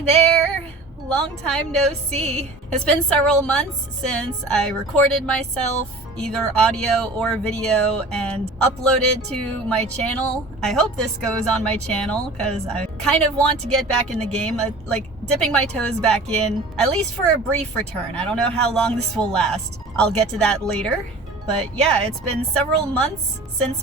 Hey there! Long time no see. It's been several months since I recorded myself, either audio or video, and uploaded to my channel. I hope this goes on my channel because I kind of want to get back in the game, like dipping my toes back in, at least for a brief return. I don't know how long this will last. I'll get to that later. But yeah, it's been several months since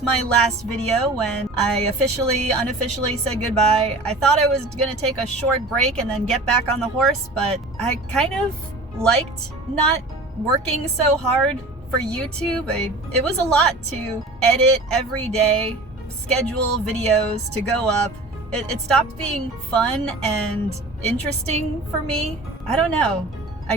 my last video when I unofficially said goodbye. I thought I was gonna take a short break and then get back on the horse, but I kind of liked not working so hard for YouTube. It was a lot to edit every day, schedule videos to go up. It stopped being fun and interesting for me. I don't know. I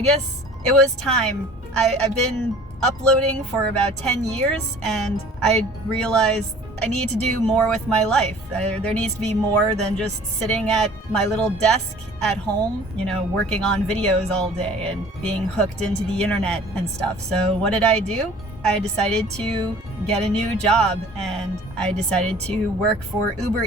guess it was time. I've been uploading for about 10 years and I realized I need to do more with my life. There needs to be more than just sitting at my little desk at home, you know, working on videos all day and being hooked into the internet and stuff. So what did I do? I decided to get a new job and I decided to work for Uber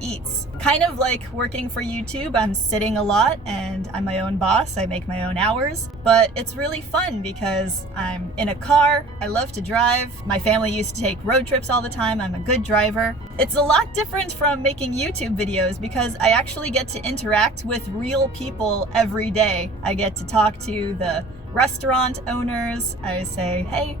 Eats. Kind of like working for YouTube, I'm sitting a lot and I'm my own boss, I make my own hours, but it's really fun because I'm in a car, I love to drive, my family used to take road trips all the time, I'm a good driver. It's a lot different from making YouTube videos because I actually get to interact with real people every day. I get to talk to the restaurant owners. I say, hey,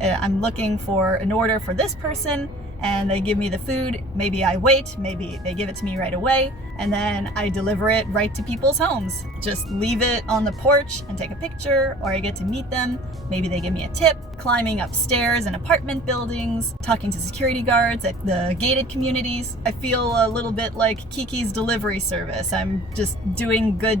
I'm looking for an order for this person, and they give me the food. Maybe I wait, maybe they give it to me right away, and then I deliver it right to people's homes. Just leave it on the porch and take a picture, or I get to meet them. Maybe they give me a tip. Climbing upstairs in apartment buildings, talking to security guards at the gated communities. I feel a little bit like Kiki's delivery service. I'm just doing good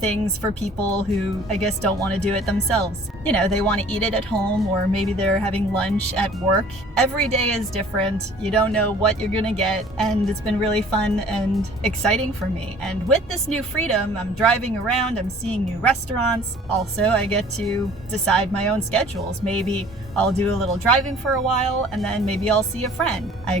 things for people who I guess don't want to do it themselves. You know, they want to eat it at home, or maybe they're having lunch at work. Every day is different. You don't know what you're gonna get, and it's been really fun and exciting for me. And with this new freedom, I'm driving around, I'm seeing new restaurants. Also, I get to decide my own schedules. Maybe I'll do a little driving for a while and then maybe I'll see a friend. I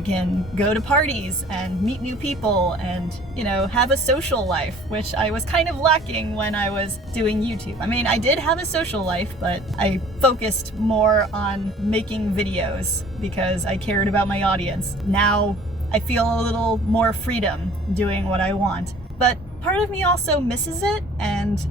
can go to parties and meet new people and, you know, have a social life, which I was kind of lacking when I was doing YouTube. I mean, I did have a social life, but I focused more on making videos because I cared about my audience. Now I feel a little more freedom doing what I want. But part of me also misses it, and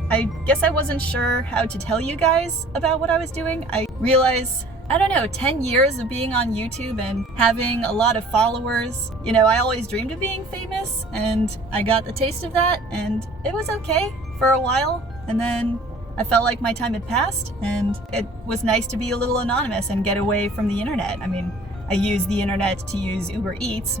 I guess I wasn't sure how to tell you guys about what I was doing. I realized, I don't know, 10 years of being on YouTube and having a lot of followers. You know, I always dreamed of being famous, and I got the taste of that, and it was okay for a while. And then I felt like my time had passed, and it was nice to be a little anonymous and get away from the internet. I mean, I use the internet to use Uber Eats,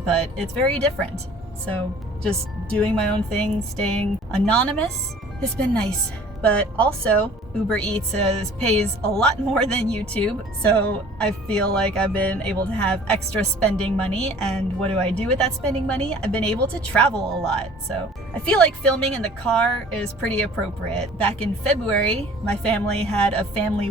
but it's very different. So just doing my own thing, staying anonymous, it's been nice. But also, Uber Eats pays a lot more than YouTube, so I feel like I've been able to have extra spending money, and what do I do with that spending money? I've been able to travel a lot, so I feel like filming in the car is pretty appropriate. Back in February, my family had a family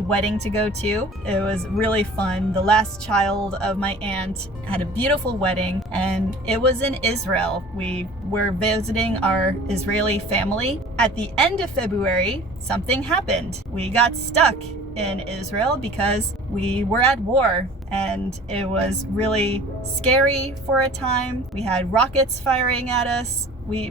wedding to go to. It was really fun. The last child of my aunt had a beautiful wedding, and it was in Israel. We were visiting our Israeli family. At the end of February, something happened. We got stuck in Israel because we were at war, and it was really scary for a time. We had rockets firing at us. We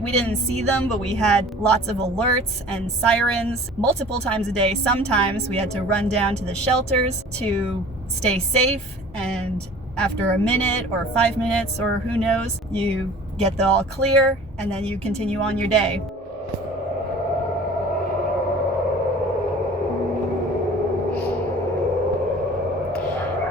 didn't see them, but we had lots of alerts and sirens multiple times a day. Sometimes we had to run down to the shelters to stay safe, and after a minute or 5 minutes or who knows, you get the all clear and then you continue on your day.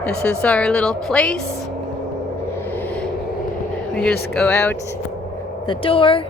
This is our little place. We just go out the door.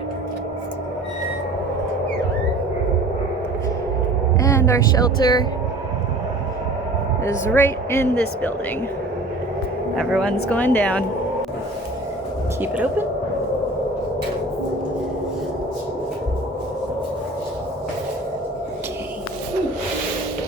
And our shelter is right in this building. Everyone's going down. Keep it open. Okay.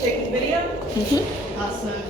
Taking video? Mm-hmm. Awesome.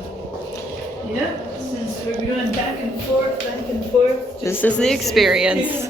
Yep, since we're going back and forth. This is the experience.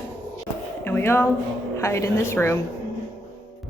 And we all hide in this room.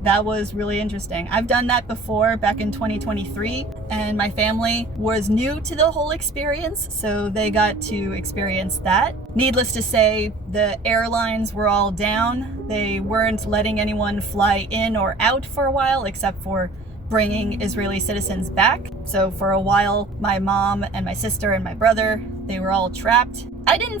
that was really interesting. I've done that before back in 2023, and my family was new to the whole experience, so they got to experience that. Needless to say, the airlines were all down. They weren't letting anyone fly in or out for a while, except for bringing Israeli citizens back. So for a while, my mom and my sister and my brother, they were all trapped. I didn't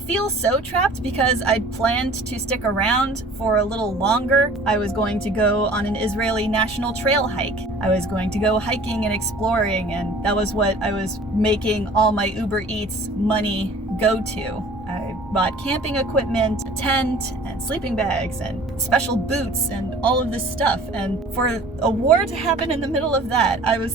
feel so trapped because I'd planned to stick around for a little longer. I was going to go on an Israeli national trail hike. I was going to go hiking and exploring, and that was what I was making all my Uber Eats money go to. I bought camping equipment, a tent, and sleeping bags, and special boots, and all of this stuff. And for a war to happen in the middle of that, I was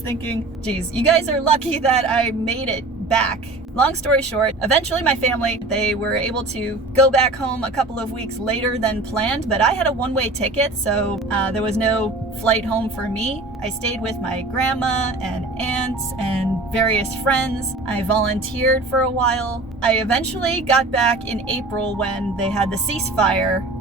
thinking, geez, you guys are lucky that I made it back. Long story short, eventually my family, they were able to go back home a couple of weeks later than planned, but I had a one-way ticket, so there was no flight home for me. I stayed with my grandma and aunts and various friends. I volunteered for a while. I eventually got back in April when they had the ceasefire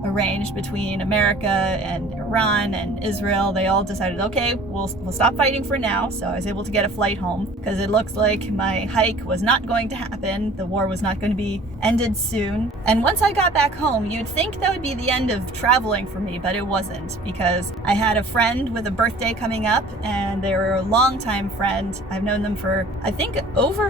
arranged between America and Iran and Israel. They all decided, okay, we'll stop fighting for now. So I was able to get a flight home because it looks like my hike was not going to happen. The war was not going to be ended soon. And once I got back home, you'd think that would be the end of traveling for me, but it wasn't, because I had a friend with a birthday coming up, and they were a longtime friend. I've known them for, I think, over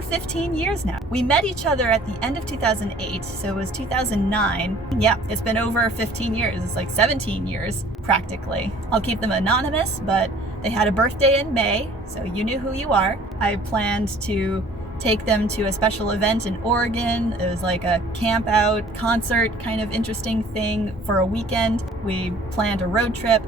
15 years now. We met each other at the end of 2008, so it was 2009. Yeah, it's been over 15 years. It's like 17 years, practically. I'll keep them anonymous, but they had a birthday in May, so you knew who you are. I planned to take them to a special event in Oregon. It was like a camp out concert kind of interesting thing for a weekend. We planned a road trip.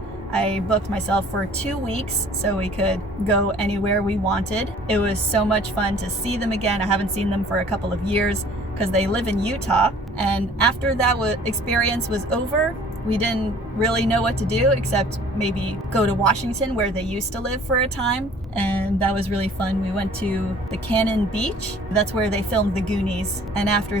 I booked myself for 2 weeks so we could go anywhere we wanted. It was so much fun to see them again. I haven't seen them for a couple of years because they live in Utah. And after that experience was over, we didn't really know what to do except maybe go to Washington, where they used to live for a time. And that was really fun. We went to the Cannon Beach. That's where they filmed The Goonies. And after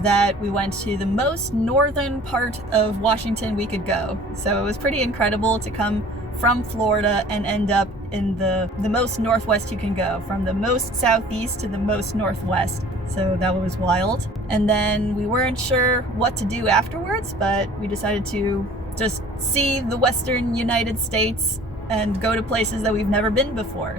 that, we went to the most northern part of Washington we could go. So it was pretty incredible to come from Florida and end up in the most northwest you can go, from the most southeast to the most northwest. So that was wild. And then we weren't sure what to do afterwards, but we decided to just see the western United States and go to places that we've never been before.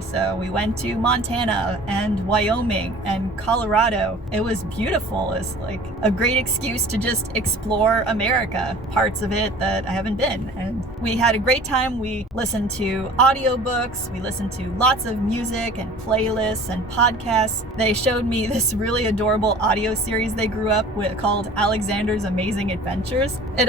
So we went to Montana and Wyoming and Colorado. It was beautiful. It's like a great excuse to just explore America, parts of it that I haven't been. And we had a great time. We listened to audiobooks. We listened to lots of music and playlists and podcasts. They showed me this really adorable audio series they grew up with called Alexander's Amazing Adventures. It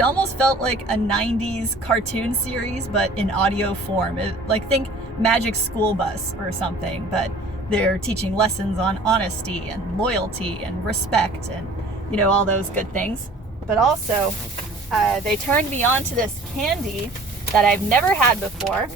almost felt like a 90s cartoon series, but in audio form. Like, think Magic School Bus or something, but they're teaching lessons on honesty and loyalty and respect and, you know, all those good things. But also, they turned me on to this candy that I've never had before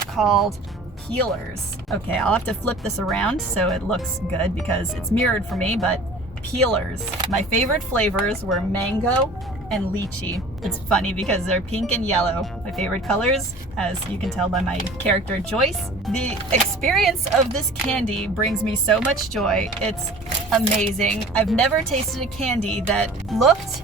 called Peelerz. Okay, I'll have to flip this around so it looks good because it's mirrored for me, but Peelerz. My favorite flavors were mango and lychee. It's funny because they're pink and yellow, my favorite colors, as you can tell by my character Joyce. The experience of this candy brings me so much joy. It's amazing. I've never tasted a candy that looked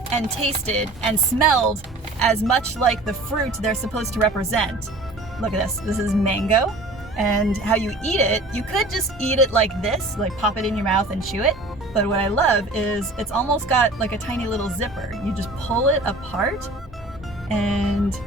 and tasted and smelled as much like the fruit they're supposed to represent. Look at this. This is mango, and how you eat it, you could just eat it like this, like pop it in your mouth and chew it. But what I love is it's almost got like a tiny little zipper. You just pull it apart and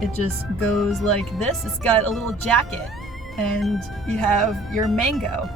it just goes like this. It's got a little jacket and you have your mango.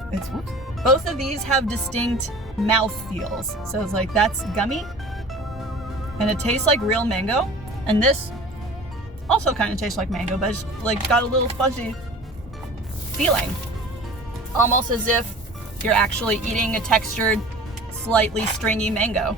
Both of these have distinct mouth feels. So it's like, that's gummy and it tastes like real mango. And this also kind of tastes like mango, but it's like got a little fuzzy feeling. Almost as if you're actually eating a textured, slightly stringy mango,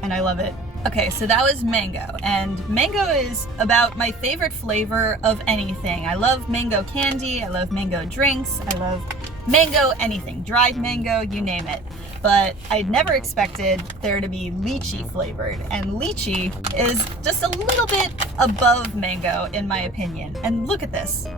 and I love it. Okay, so that was mango, and mango is about my favorite flavor of anything. I love mango candy, I love mango drinks, I love mango anything, dried mango, you name it. But I'd never expected there to be lychee flavored, and lychee is just a little bit above mango in my opinion. And look at this.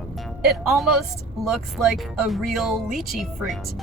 it almost looks like a real lychee fruit.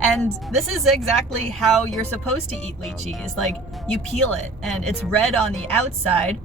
And this is exactly how you're supposed to eat lychee, is like you peel it and it's red on the outside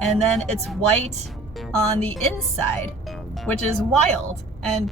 and then it's white on the inside, which is wild. And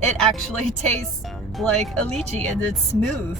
it actually tastes like a lychee and it's smooth.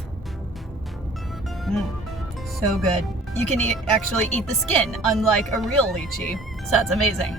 So good. You can actually eat the skin, unlike a real lychee. So that's amazing.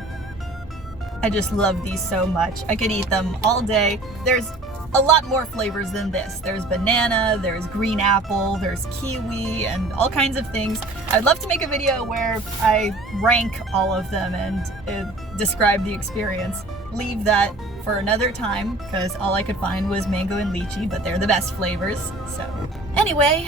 I just love these so much. I could eat them all day. There's a lot more flavors than this. There's banana, there's green apple, there's kiwi, and all kinds of things. I'd love to make a video where I rank all of them and describe the experience. Leave that for another time, because all I could find was mango and lychee, but they're the best flavors. So anyway,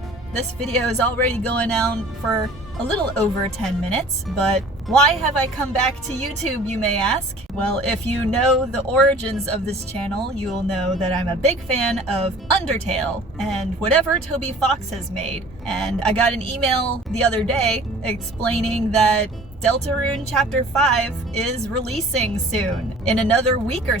this video is already going on for a little over 10 minutes, but why have I come back to YouTube, you may ask? Well, if you know the origins of this channel, you'll know that I'm a big fan of Undertale and whatever Toby Fox has made. And I got an email the other day explaining that Deltarune Chapter 5 is releasing soon, in another week or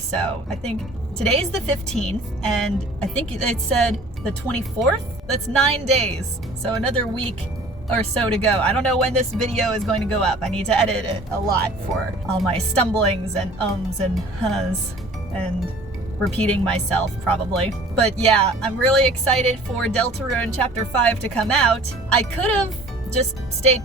so. I think today's the 15th, and I think it said the 24th? That's 9 days, so another week or so to go. I don't know when this video is going to go up. I need to edit it a lot for all my stumblings and ums and hus and repeating myself probably. But yeah, I'm really excited for Deltarune Chapter 5 to come out. I could have just stayed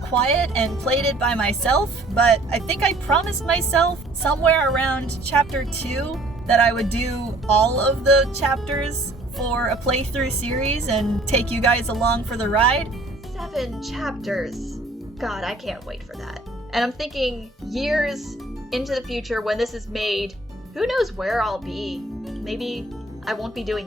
quiet and played it by myself, but I think I promised myself somewhere around Chapter 2 that I would do all of the chapters for a playthrough series and take you guys along for the ride. 7 chapters. God, I can't wait for that. And I'm thinking years into the future when this is made, who knows where I'll be. Maybe I won't be doing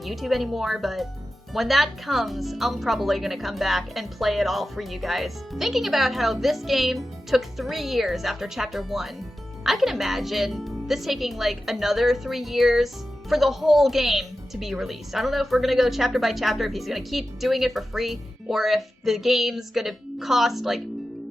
YouTube anymore, but when that comes, I'm probably gonna come back and play it all for you guys. Thinking about how this game took 3 years after Chapter 1, I can imagine this taking like another 3 years for the whole game to be released. I don't know if we're gonna go chapter by chapter, if he's gonna keep doing it for free, or if the game's gonna cost like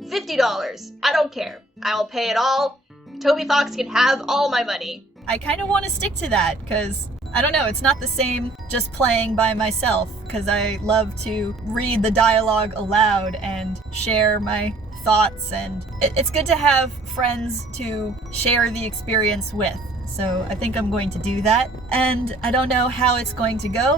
$50. I don't care. I'll pay it all. Toby Fox can have all my money. I kind of want to stick to that, because I don't know, it's not the same just playing by myself, because I love to read the dialogue aloud and share my thoughts, and it's good to have friends to share the experience with. So I think I'm going to do that. And I don't know how it's going to go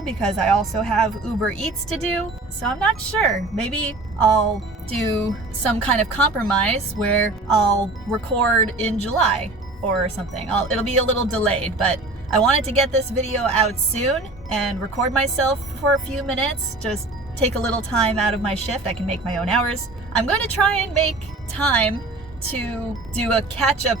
because I also have Uber Eats to do. So I'm not sure. Maybe I'll do some kind of compromise where I'll record in July or something. It'll be a little delayed, but I wanted to get this video out soon and record myself for a few minutes. Just take a little time out of my shift. I can make my own hours. I'm going to try and make time to do a catch-up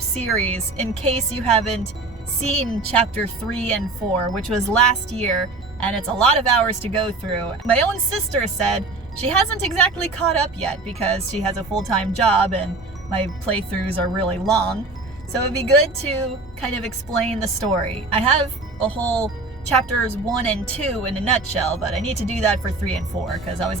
series in case you haven't seen Chapter 3 and 4, which was last year, and it's a lot of hours to go through. My own sister said she hasn't exactly caught up yet because she has a full-time job and my playthroughs are really long. So it'd be good to kind of explain the story. I have a whole chapters 1 and 2 in a nutshell, but I need to do that for 3 and 4 because I was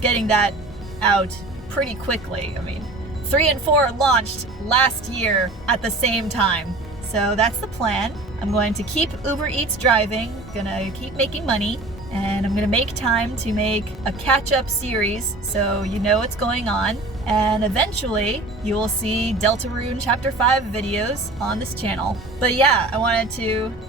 getting that out pretty quickly. I mean, 3 and 4 launched last year at the same time. So that's the plan. I'm going to keep Uber Eats driving, gonna keep making money, and I'm gonna make time to make a catch-up series so you know what's going on. And eventually you will see Deltarune Chapter 5 videos on this channel. But yeah, I wanted to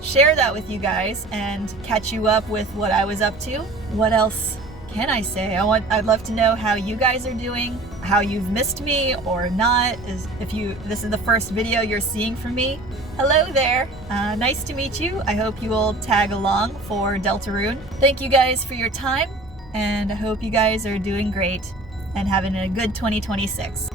share that with you guys and catch you up with what I was up to. What else can I say? I'd love to know how you guys are doing, how you've missed me or not. This is the first video you're seeing from me. Hello there. Nice to meet you. I hope you will tag along for Deltarune. Thank you guys for your time, and I hope you guys are doing great and having a good 2026.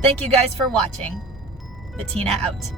Thank you guys for watching. Bettina out.